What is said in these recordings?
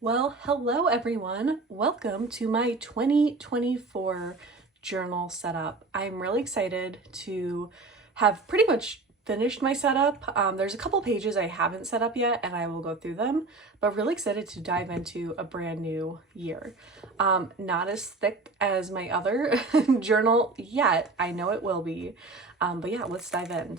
Well, hello everyone. Welcome to my 2024 journal setup. I'm really excited to have pretty much finished my setup. There's a couple pages I haven't set up yet and I will go through them, but really excited to dive into a brand new year. Not as thick as my other journal yet. I know it will be, but yeah, let's dive in.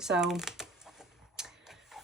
So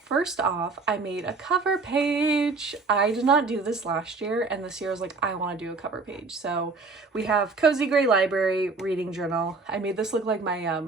first off, I made a cover page. I did not do this last year, and this year I was like, I want to do a cover page. So we have Cozy Gray Library Reading Journal. I made this look like my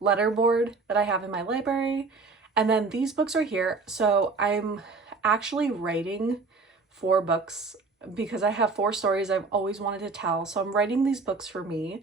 letter board that I have in my library. And then these books are here. So I'm actually writing 4 books because I have 4 stories I've always wanted to tell. So I'm writing these books for me.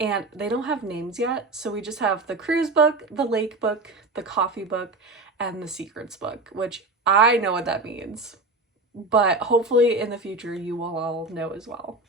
And they don't have names yet, so we just have the cruise book, the lake book, the coffee book, and the secrets book, which I know what that means, but hopefully in the future you will all know as well.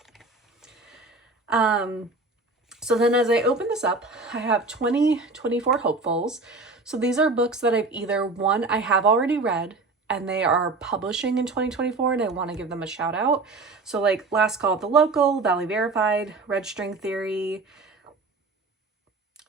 So then as I open this up, I have 2024 hopefuls. So these are books that I've either one I have already read and they are publishing in 2024 and I want to give them a shout out. So like Last Call at the Local, Valley Verified, Red String Theory.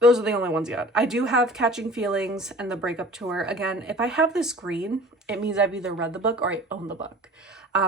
Those are the only ones yet. I do have Catching Feelings and The Breakup Tour. Again, if I have this green, it means I've either read the book or I own the book.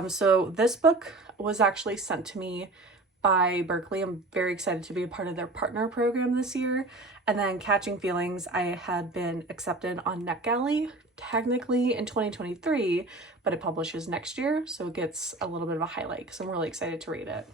So this book was actually sent to me by Berkeley. I'm very excited to be a part of their partner program this year. And then Catching Feelings, I had been accepted on NetGalley technically in 2023, but it publishes next year, so it gets a little bit of a highlight because I'm really excited to read it.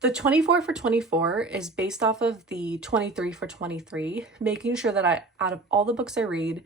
The 24 for 24 is based off of the 23 for 23, making sure that out of all the books I read,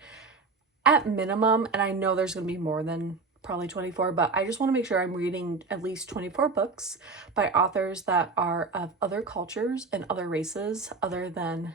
at minimum, and I know there's going to be more than probably 24, but I just want to make sure I'm reading at least 24 books by authors that are of other cultures and other races other than,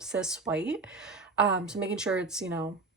cis white. So making sure it's,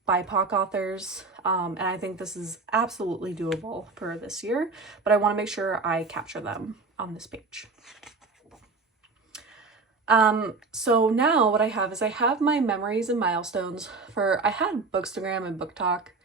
BIPOC authors, and I think this is absolutely doable for this year, but I want to make sure I capture them on this page. So now what I have is I have my memories and milestones I had Bookstagram and Book Talk.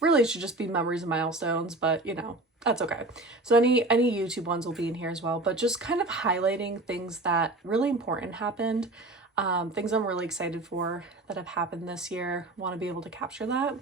Really it should just be memories and milestones, but that's okay. So any YouTube ones will be in here as well, but just kind of highlighting things that really important happened. Things I'm really excited for that have happened this year, want to be able to capture that.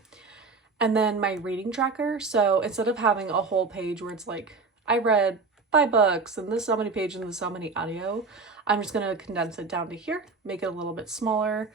And then my reading tracker. So instead of having a whole page where it's like, I read 5 books and this is how many pages and this is how many audio, I'm just going to condense it down to here, make it a little bit smaller.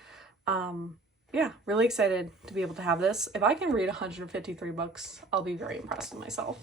Yeah, really excited to be able to have this. If I can read 153 books, I'll be very impressed with myself.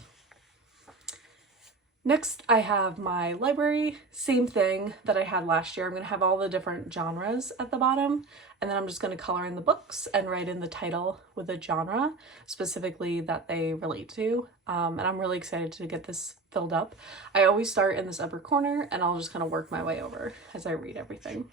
Next, I have my library, same thing that I had last year. I'm going to have all the different genres at the bottom, and then I'm just going to color in the books and write in the title with a genre specifically that they relate to. And I'm really excited to get this filled up. I always start in this upper corner, and I'll just kind of work my way over as I read everything.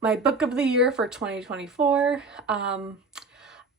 My book of the year for 2024.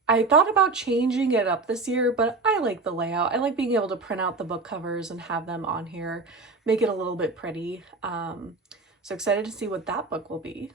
I thought about changing it up this year, but I like the layout. I like being able to print out the book covers and have them on here, make it a little bit pretty. So excited to see what that book will be.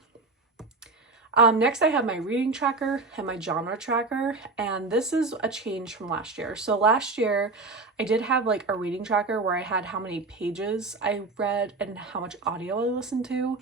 Next, I have my reading tracker and my genre tracker, and this is a change from last year. So last year, I did have like a reading tracker where I had how many pages I read and how much audio I listened to.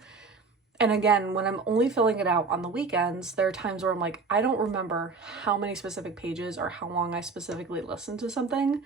And again, when I'm only filling it out on the weekends, there are times where I'm like, I don't remember how many specific pages or how long I specifically listened to something.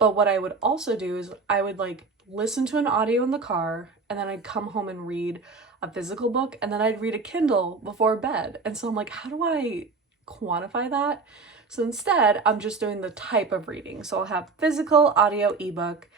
But what I would also do is I would like listen to an audio in the car and then I'd come home and read a physical book and then I'd read a Kindle before bed. And so I'm like, how do I quantify that? So instead, I'm just doing the type of reading. So I'll have physical, audio, ebook,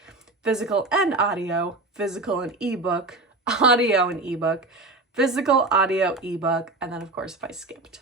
physical and audio, physical and ebook, audio and ebook, physical, audio, ebook, and then of course if I skipped.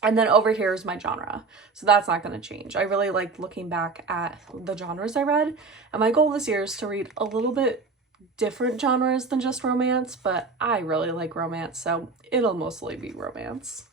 And then over here is my genre. So that's not going to change. I really liked looking back at the genres I read. And my goal this year is to read a little bit different genres than just romance, but I really like romance, so it'll mostly be romance.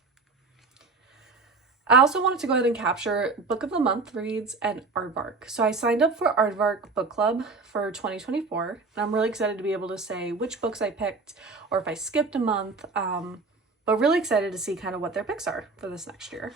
I also wanted to go ahead and capture Book of the Month reads and Aardvark. So I signed up for Aardvark Book Club for 2024, and I'm really excited to be able to say which books I picked or if I skipped a month, but really excited to see kind of what their picks are for this next year.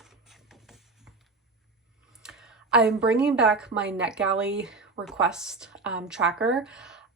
I'm bringing back my NetGalley request tracker.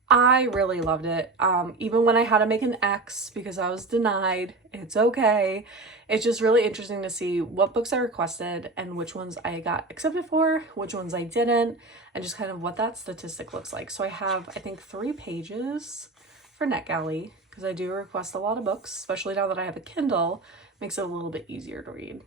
I really loved it. Even when I had to make an X because I was denied, it's okay. It's just really interesting to see what books I requested and which ones I got accepted for, which ones I didn't, and just kind of what that statistic looks like. So I have, I think, 3 pages for NetGalley because I do request a lot of books, especially now that I have a Kindle, makes it a little bit easier to read.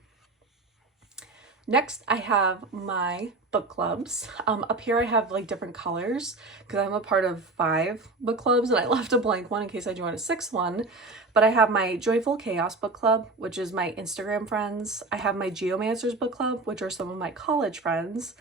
Next, I have my book clubs. Up here I have like different colors because I'm a part of 5 book clubs and I left a blank one in case I join a 6th one. But I have my Joyful Chaos book club, which is my Instagram friends. I have my Geomancers book club, which are some of my college friends.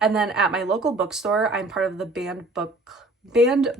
And then at my local bookstore, I'm part of the Banned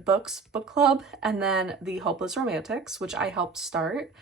Books book club, and then the Hopeless Romantics, which I helped start.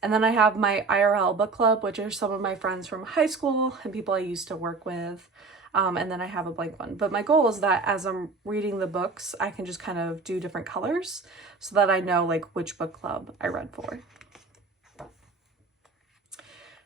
And then I have my IRL book club, which are some of my friends from high school and people I used to work with. And then I have a blank one. But my goal is that as I'm reading the books, I can just kind of do different colors so that I know like which book club I read for.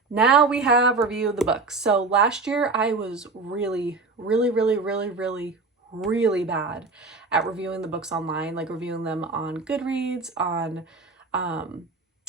Now we have review of the books. So last year I was really bad at reviewing the books online, like reviewing them on Goodreads, on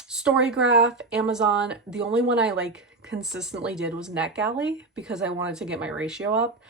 Storygraph, Amazon. The only one I like consistently did was NetGalley because I wanted to get my ratio up,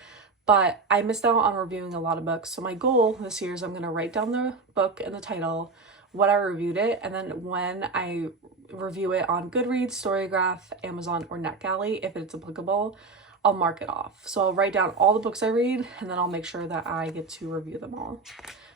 but I missed out on reviewing a lot of books. So my goal this year is I'm going to write down the book and the title, what I reviewed it, and then when I review it on Goodreads, Storygraph, Amazon, or NetGalley, if it's applicable, I'll mark it off. So I'll write down all the books I read and then I'll make sure that I get to review them all.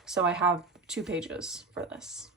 So I have 2 pages for this.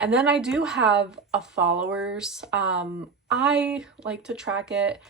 And then I do have a followers. I like to track it.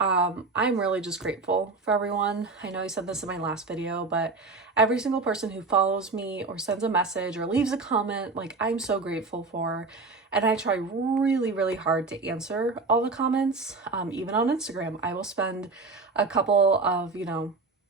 I'm really just grateful for everyone. I know I said this in my last video, but every single person who follows me or sends a message or leaves a comment, like I'm so grateful for. And I try really hard to answer all the comments. Even on Instagram, I will spend a couple of,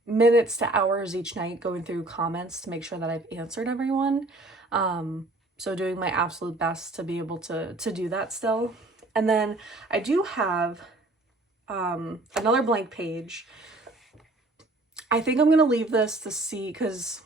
minutes to hours each night going through comments to make sure that I've answered everyone. So doing my absolute best to be able to do that still. And then I do have another blank page. I think I'm going to leave this to see because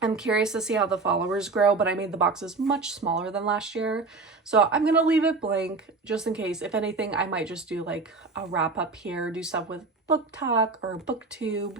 I'm curious to see how the followers grow, but I made the boxes much smaller than last year. So I'm going to leave it blank just in case. If anything, I might just do like a wrap up here, do stuff with Book Talk or BookTube.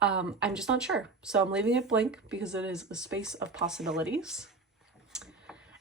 I'm just not sure. So I'm leaving it blank because it is a space of possibilities.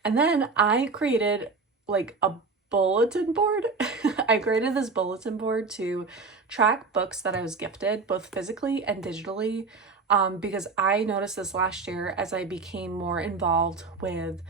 And then I created like a bulletin board. I created this bulletin board to track books that I was gifted, both physically and digitally, because I noticed this last year as I became more involved with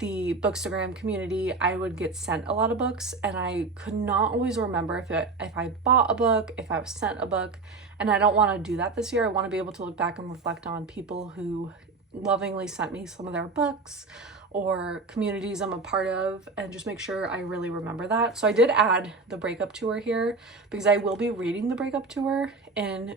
the Bookstagram community. I would get sent a lot of books and I could not always remember if I bought a book, if I was sent a book, and I don't want to do that this year. I want to be able to look back and reflect on people who lovingly sent me some of their books or communities I'm a part of and just make sure I really remember that. So I did add the breakup tour here because I will be reading the breakup tour in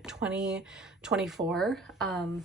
2024. I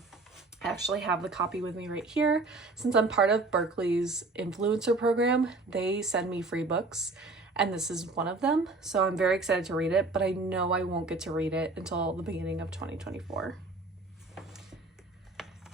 actually have the copy with me right here. Since I'm part of Berkeley's influencer program, they send me free books and this is one of them. So I'm very excited to read it, but I know I won't get to read it until the beginning of 2024.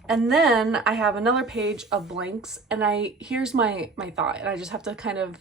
And then I have another page of blanks and here's my thought, and I just have to kind of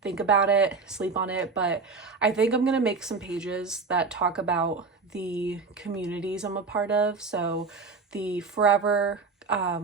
think about it, sleep on it, but I think I'm going to make some pages that talk about the communities I'm a part of. So the Forever, I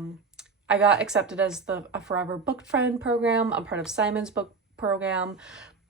got accepted as a Forever Book Friend program. I'm part of Simon's book program,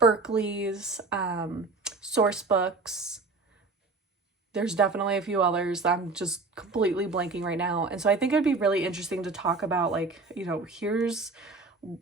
Berkeley's, Source Books. There's definitely a few others that I'm just completely blanking right now. And so I think it'd be really interesting to talk about like, here's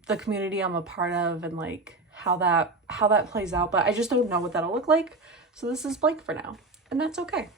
the community I'm a part of and like how that plays out, but I just don't know what that'll look like. So this is blank for now, and that's okay.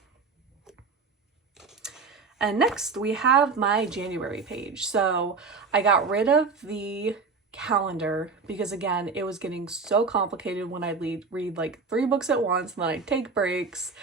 And next we have my January page. So I got rid of the calendar because again, it was getting so complicated when I read like 3 books at once and then I take breaks.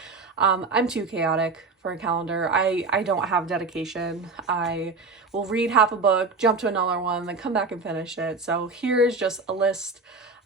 I'm too chaotic for a calendar. I don't have dedication. I will read half a book, jump to another one, then come back and finish it. So here's just a list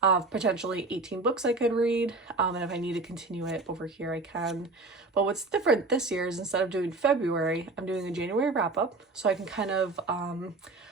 of potentially 18 books I could read. And if I need to continue it over here, I can. But what's different this year is instead of doing February, I'm doing a January wrap up. So I can kind of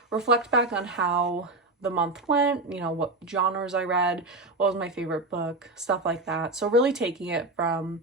reflect back on how the month went, you know, what genres I read, what was my favorite book, stuff like that. So really taking it from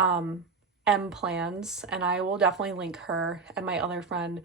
M Plans, and I will definitely link her and my other friend,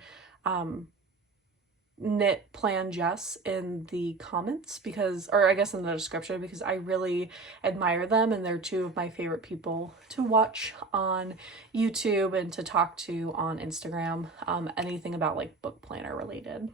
Knit Plan Jess, in the comments, because, or I guess in the description, because I really admire them and they're two of my favorite people to watch on YouTube and to talk to on Instagram, anything about like book planner related.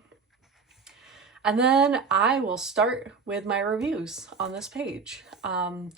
And then I will start with my reviews on this page. And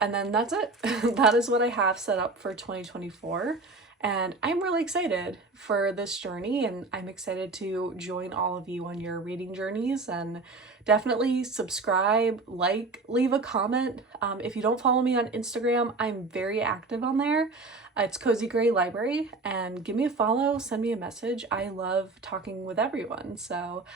then that's it. That is what I have set up for 2024. And I'm really excited for this journey, and I'm excited to join all of you on your reading journeys. And definitely subscribe, like, leave a comment. If you don't follow me on Instagram, I'm very active on there. It's Cozy Gray Library, and give me a follow, send me a message. I love talking with everyone. So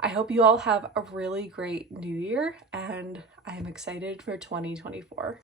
I hope you all have a really great new year, and I am excited for 2024.